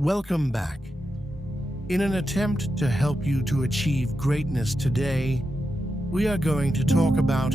Welcome back. In an attempt to help you to achieve greatness today, we are going to talk about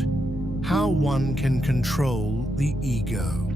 how one can control the ego.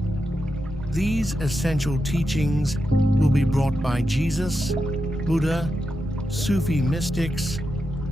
These essential teachings will be brought by Jesus, Buddha, Sufi mystics,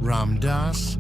Ram Dass,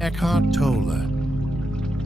Eckhart Tolle.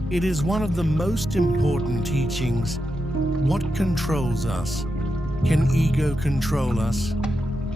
It is one of the most important teachings. What controls us? Can ego control us?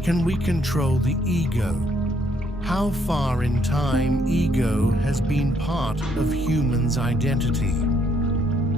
Can we control the ego? How far in time ego has been part of humans' identity?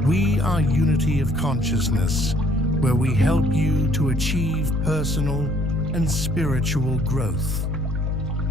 We are unity of consciousness, where we help you to achieve personal and spiritual growth.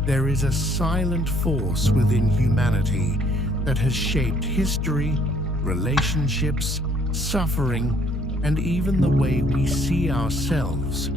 There is a silent force within humanity that has shaped history, relationships, suffering, and even the way we see ourselves.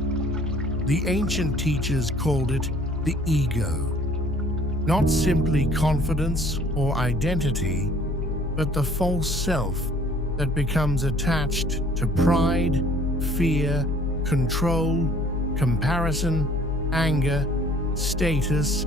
The ancient teachers called it the ego. Not simply confidence or identity, but the false self that becomes attached to pride, fear, control, comparison, anger, status,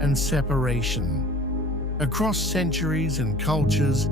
and separation. Across centuries and cultures,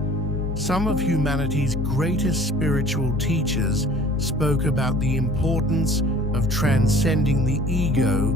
some of humanity's greatest spiritual teachers spoke about the importance of transcending the ego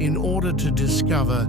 in order to discover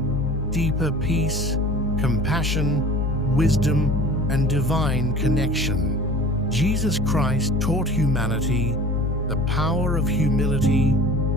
deeper peace, compassion, wisdom, and divine connection. Jesus Christ taught humanity the power of humility,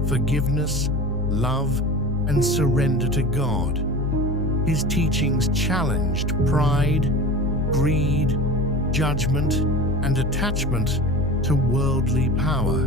forgiveness, love, and surrender to God. His teachings challenged pride, greed, judgment, and attachment to worldly power.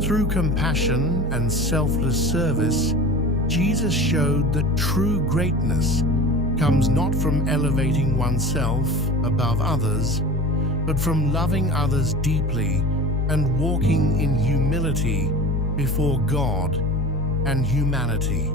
Through compassion and selfless service, Jesus showed that true greatness comes not from elevating oneself above others, but from loving others deeply and walking in humility before God and humanity.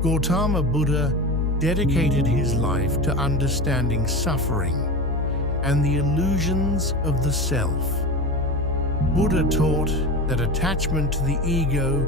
Gautama Buddha dedicated his life to understanding suffering and the illusions of the self. Buddha taught that attachment to the ego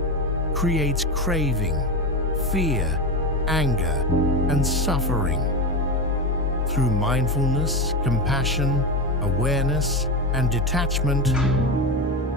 creates craving, fear, anger, and suffering. Through mindfulness, compassion, awareness, and detachment,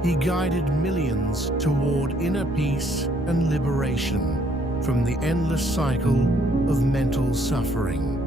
he guided millions toward inner peace and liberation from the endless cycle of mental suffering.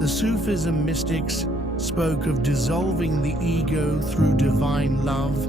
The Sufism mystics spoke of dissolving the ego through divine love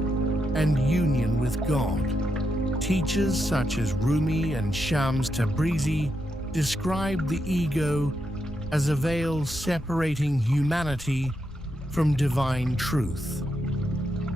and union with God. Teachers such as Rumi and Shams Tabrizi described the ego as a veil separating humanity from divine truth.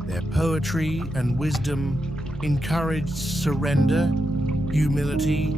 Their poetry and wisdom encouraged surrender, humility,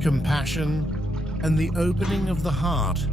compassion, and the opening of the heart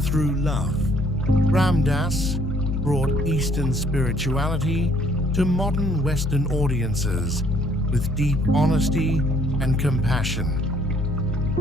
through love. Ram Dass brought Eastern spirituality to modern Western audiences with deep honesty and compassion.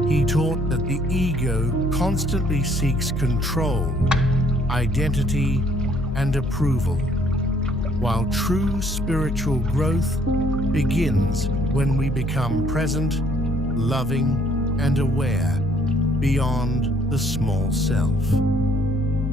He taught that the ego constantly seeks control, identity, and approval, while true spiritual growth begins when we become present, loving, and aware beyond the small self.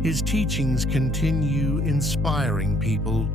His teachings continue inspiring people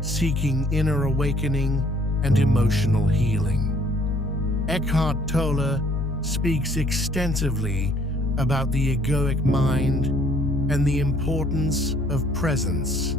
seeking inner awakening and emotional healing. Eckhart Tolle speaks extensively about the egoic mind and the importance of presence.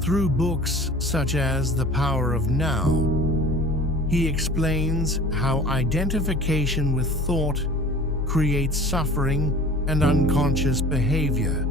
Through books such as The Power of Now, he explains how identification with thought creates suffering and unconscious behavior.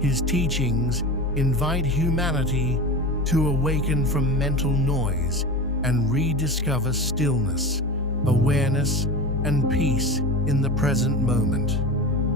His teachings invite humanity to awaken from mental noise and rediscover stillness, awareness, and peace in the present moment.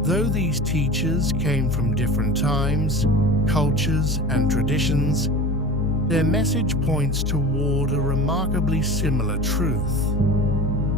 Though these teachers came from different times, cultures, and traditions, their message points toward a remarkably similar truth.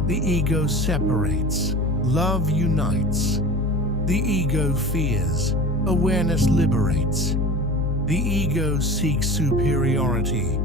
The ego separates, love unites. The ego fears, awareness liberates. The ego seeks superiority,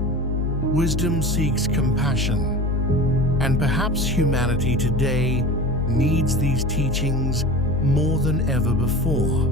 wisdom seeks compassion, And perhaps humanity today needs these teachings more than ever before.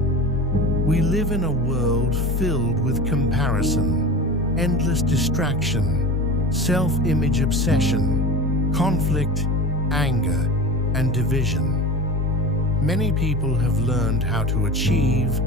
We live in a world filled with comparison, endless distraction, self-image obsession, conflict, anger, and division. Many people have learned how to achieve,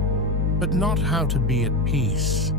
but not how to be at peace.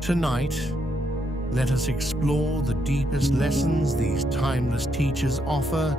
Tonight, let us explore the deepest lessons these timeless teachers offer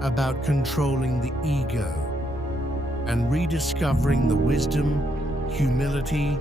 about controlling the ego and rediscovering the wisdom, humility,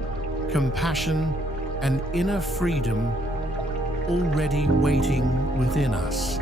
compassion, and inner freedom already waiting within us.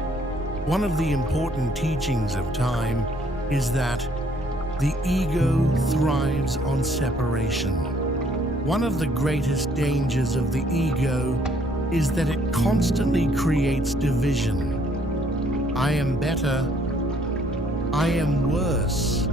One of the important teachings of time is that the ego thrives on separation. One of the greatest dangers of the ego is that it constantly creates division. I am better. I am worse.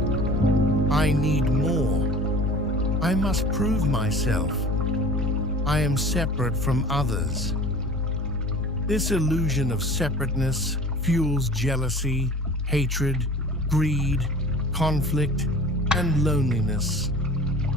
I need more. I must prove myself. I am separate from others. This illusion of separateness fuels jealousy, hatred, greed, conflict, and loneliness.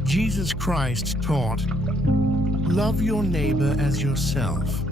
Jesus Christ taught, "Love your neighbor as yourself."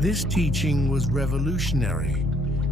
This teaching was revolutionary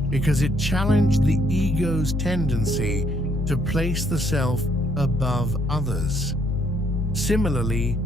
because it challenged the ego's tendency to place the self above others. Similarly,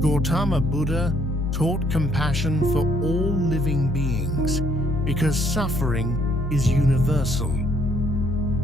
Gautama Buddha taught compassion for all living beings because suffering is universal.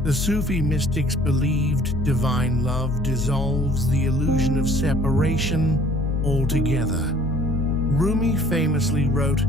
The Sufi mystics believed divine love dissolves the illusion of separation altogether. Rumi famously wrote,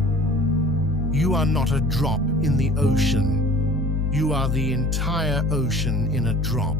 "You are not a drop in the ocean. You are the entire ocean in a drop."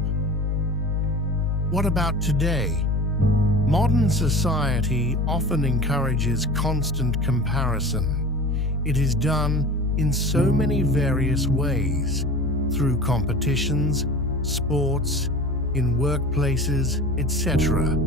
What about today? Modern society often encourages constant comparison. It is done in so many various ways, through competitions, sports, in workplaces, etc.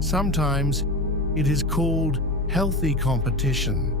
Sometimes it is called healthy competition.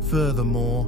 Furthermore,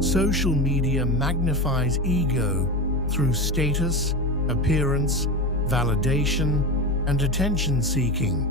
social media magnifies ego through status, appearance, validation, and attention-seeking.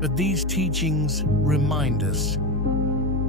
But these teachings remind us,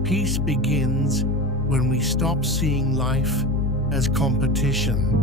peace begins when we stop seeing life as competition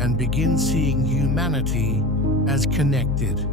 and begin seeing humanity as connected.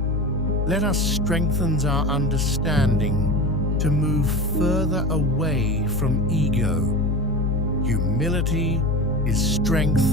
Let us strengthen our understanding to move further away from ego. Humility is strength,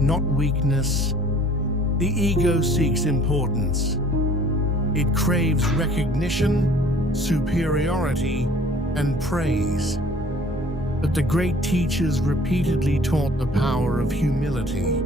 not weakness. The ego seeks importance. It craves recognition, superiority, and praise. But the great teachers repeatedly taught the power of humility.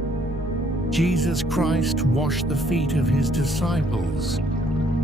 Jesus Christ washed the feet of his disciples,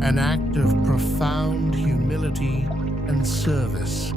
an act of profound humility and service.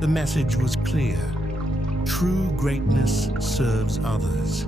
The message was clear. True greatness serves others.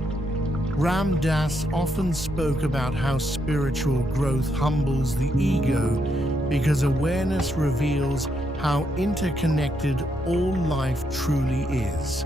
Ram Dass often spoke about how spiritual growth humbles the ego because awareness reveals how interconnected all life truly is.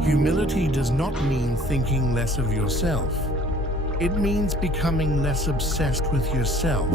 Humility does not mean thinking less of yourself. It means becoming less obsessed with yourself.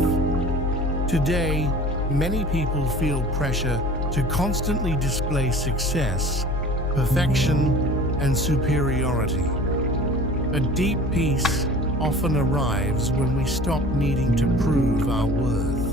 Today, many people feel pressure to constantly display success, perfection, and superiority. But deep peace often arrives when we stop needing to prove our worth.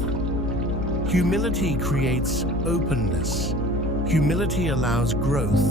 Humility creates openness. Humility allows growth.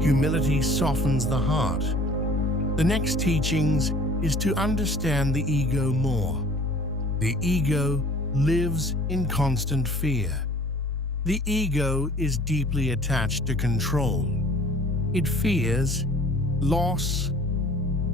Humility softens the heart. The next teachings is to understand the ego more. The ego lives in constant fear. The ego is deeply attached to control. It fears loss,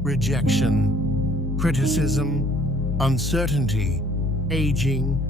rejection, criticism, uncertainty, aging,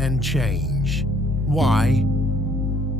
and change. Why?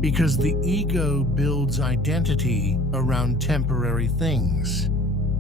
Because the ego builds identity around temporary things.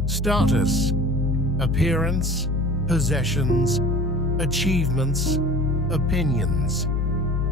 Status, appearance, possessions, achievements, opinions.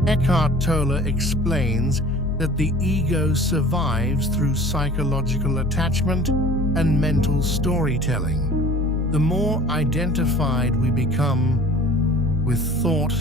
Eckhart Tolle explains that the ego survives through psychological attachment and mental storytelling. The more identified we become with thought,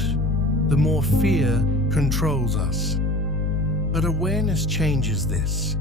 the more fear controls us. But awareness changes this.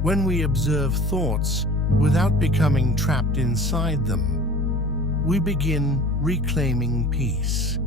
When we observe thoughts without becoming trapped inside them, we begin reclaiming peace.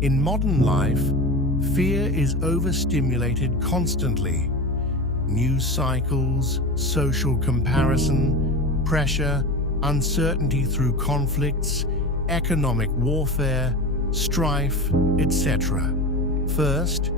In modern life, fear is overstimulated constantly. News cycles, social comparison, pressure, uncertainty through conflicts, economic warfare, strife, etc. First,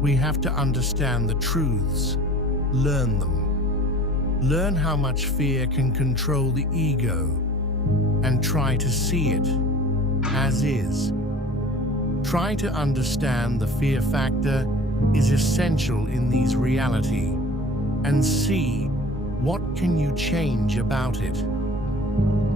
we have to understand the truths, learn them. Learn how much fear can control the ego and try to see it as is. Try to understand the fear factor is essential in these reality and see what can you change about it.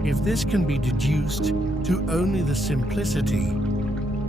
If this can be deduced to only the simplicity,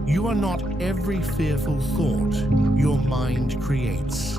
you are not every fearful thought your mind creates.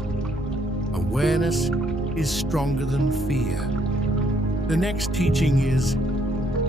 Awareness is stronger than fear. The next teaching is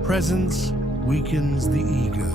presence weakens the ego.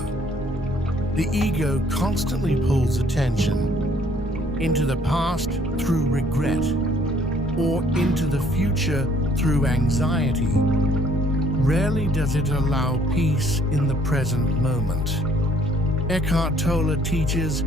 The ego constantly pulls attention into the past through regret or into the future through anxiety. Rarely does it allow peace in the present moment. Eckhart Tolle teaches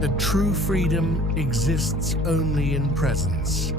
that true freedom exists only in presence.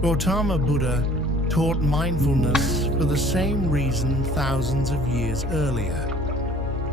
Gautama Buddha taught mindfulness for the same reason thousands of years earlier.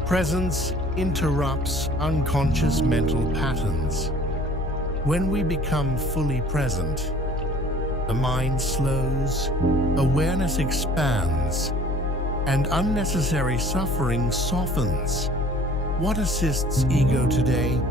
Presence interrupts unconscious mental patterns. When we become fully present, the mind slows, awareness expands, and unnecessary suffering softens. What assists ego today?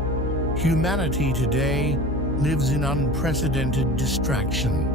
Humanity today lives in unprecedented distraction.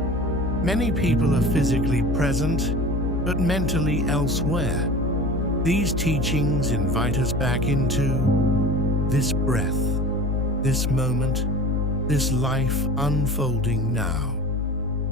Many people are physically present, but mentally elsewhere. These teachings invite us back into this breath, this moment, this life unfolding now.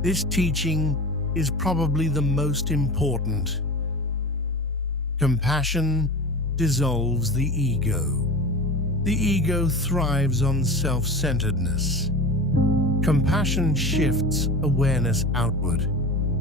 This teaching is probably the most important. Compassion dissolves the ego. The ego thrives on self-centeredness. Compassion shifts awareness outward.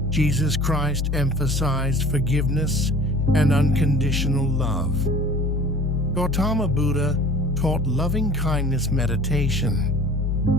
Jesus Christ emphasized forgiveness and unconditional love. Gautama Buddha taught loving-kindness meditation.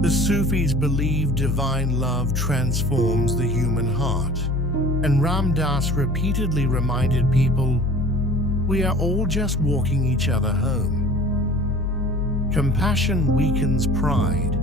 The Sufis believe divine love transforms the human heart. And Ram Dass repeatedly reminded people, we are all just walking each other home. Compassion weakens pride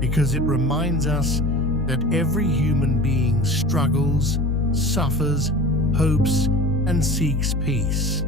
because it reminds us that every human being struggles, suffers, hopes, and seeks peace.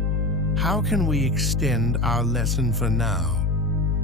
How can we extend our lesson for now?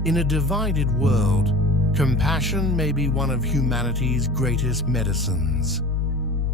In a divided world, compassion may be one of humanity's greatest medicines.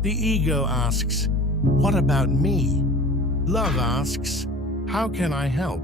The ego asks, what about me? Love asks, how can I help?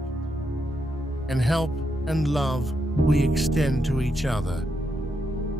And help and love we extend to each other.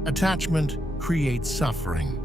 Attachment creates suffering.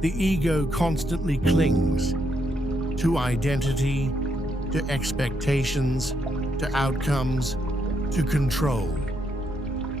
The ego constantly clings to identity, to expectations, to outcomes, to control.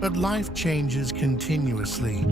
But life changes continuously.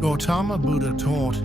Gautama Buddha taught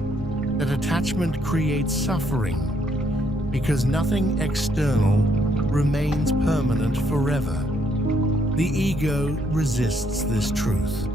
that attachment creates suffering because nothing external remains permanent forever. The ego resists this truth,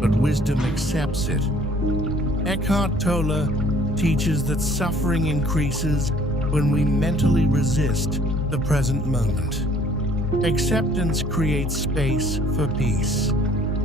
but wisdom accepts it. Eckhart Tolle teaches that suffering increases when we mentally resist the present moment. Acceptance creates space for peace.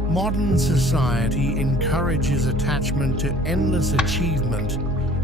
Modern society encourages attachment to endless achievement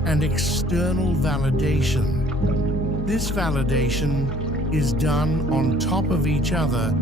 and external validation. This validation is done on top of each other,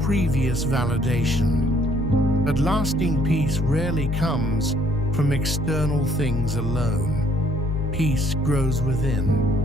previous validation. But lasting peace rarely comes from external things alone. Peace grows within.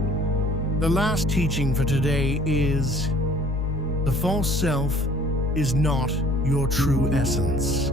The last teaching for today is, the false self is not your true essence.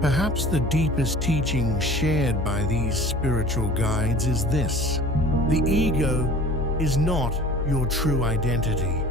Perhaps the deepest teaching shared by these spiritual guides is this: The ego is not your true identity.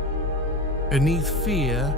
Beneath fear,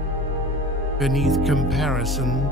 beneath comparison,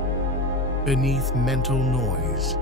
beneath mental noise,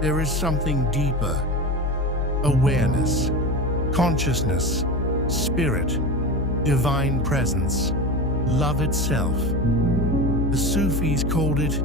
there is something deeper: awareness, consciousness, spirit, divine presence, love itself. The Sufis called it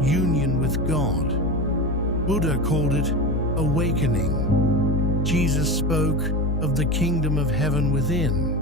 union with God. Buddha called it awakening. Jesus spoke of the kingdom of heaven within.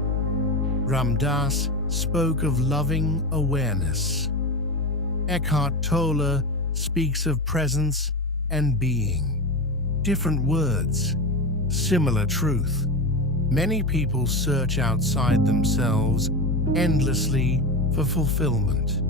Ram Dass spoke of loving awareness. Eckhart Tolle speaks of presence and being. Different words, similar truth. Many people search outside themselves endlessly for fulfillment.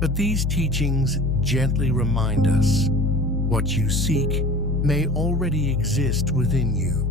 But these teachings gently remind us what you seek may already exist within you.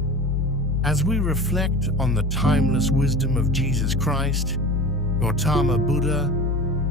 As we reflect on the timeless wisdom of Jesus Christ, Gautama Buddha,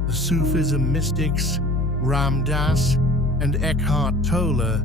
the Sufism mystics, Ram Dass, and Eckhart Tolle,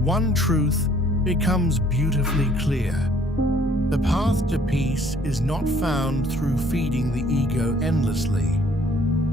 one truth becomes beautifully clear. The path to peace is not found through feeding the ego endlessly.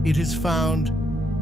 It is found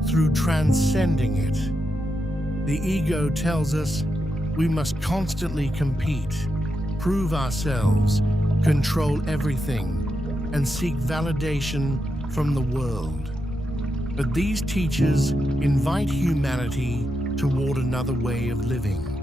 through transcending it. The ego tells us we must constantly compete, prove ourselves, control everything, and seek validation from the world. But these teachers invite humanity toward another way of living.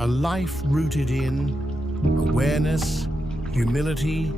A life rooted in awareness, humility,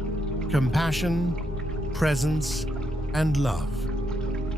compassion, presence, and love.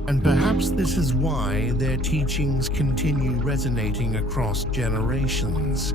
And perhaps this is why their teachings continue resonating across generations.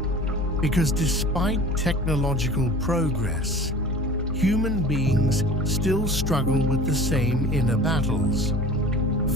Because despite technological progress, human beings still struggle with the same inner battles: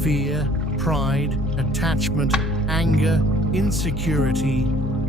fear, pride, attachment, anger, insecurity,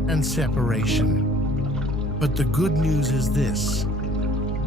and separation. But the good news is this: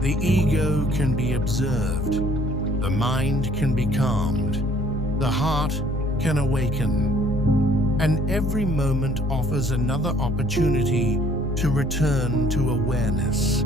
the ego can be observed, the mind can be calmed, the heart can awaken, and every moment offers another opportunity to return to awareness.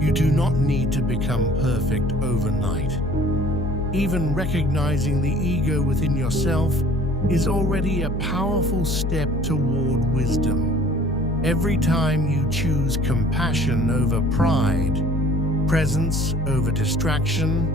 You do not need to become perfect overnight. Even recognizing the ego within yourself is already a powerful step toward wisdom. Every time you choose compassion over pride, presence over distraction,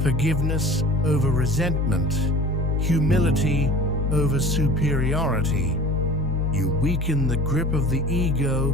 forgiveness over resentment, humility over superiority, you weaken the grip of the ego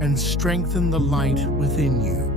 and strengthen the light within you.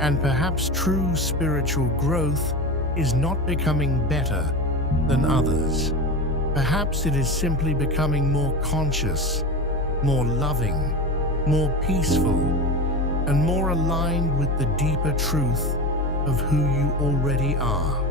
And perhaps true spiritual growth is not becoming better than others. Perhaps it is simply becoming more conscious, more loving, more peaceful, and more aligned with the deeper truth of who you already are.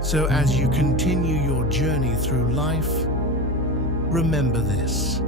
So as you continue your journey through life, remember this: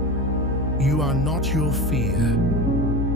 you are not your fear,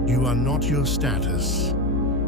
you are not your status,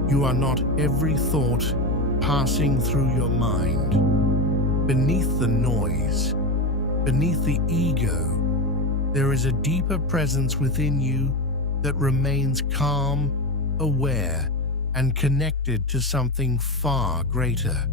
you are not every thought passing through your mind. Beneath the noise, beneath the ego, there is a deeper presence within you that remains calm, aware, and connected to something far greater.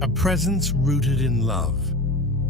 A presence rooted in love.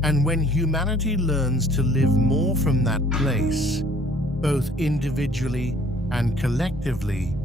And when humanity learns to live more from that place, both individually and collectively,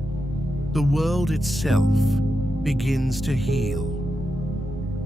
the world itself begins to heal.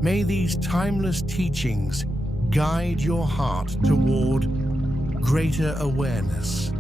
May these timeless teachings guide your heart toward greater awareness,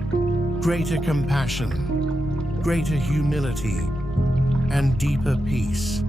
greater compassion, greater humility, and deeper peace.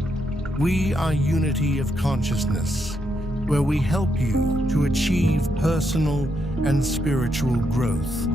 We are Unity of Consciousness, where we help you to achieve personal and spiritual growth.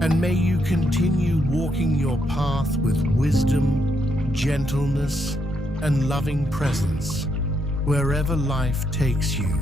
And may you continue walking your path with wisdom, gentleness, and loving presence, wherever life takes you.